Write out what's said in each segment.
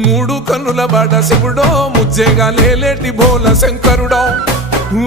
మూడు కన్నుల బాట శివుడో ముజ్జేగా లేలేటి బోల శంకరుడో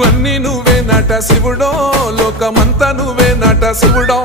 అన్ని నువ్వే నట శివుడో లోకమంతా నువ్వే నట శివుడో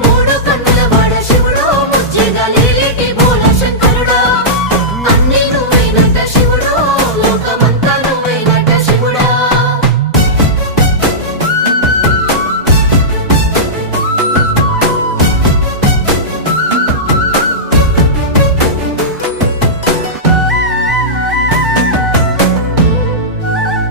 మూడు కన్నుల బాట శివుడో ముజ్జేగా లేలేటి బోల శంకరుడో అన్ని నువ్వే నట శివుడో లోకమంతా నువ్వే నట శివుడో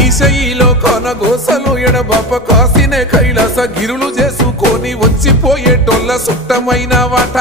ఈశయిలో కొనగోసలు ఎడబాప కాసినే కైలాస గిరులు చేసుకొని వచ్చిపోయేటోళ్ళ సుట్టమైన వాట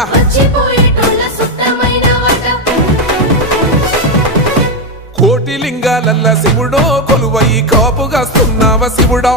కోటి లింగాలల్ల శివుడో కొలువయి కాపుగాస్తున్నావ శివుడా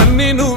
అన్ని నువ్వే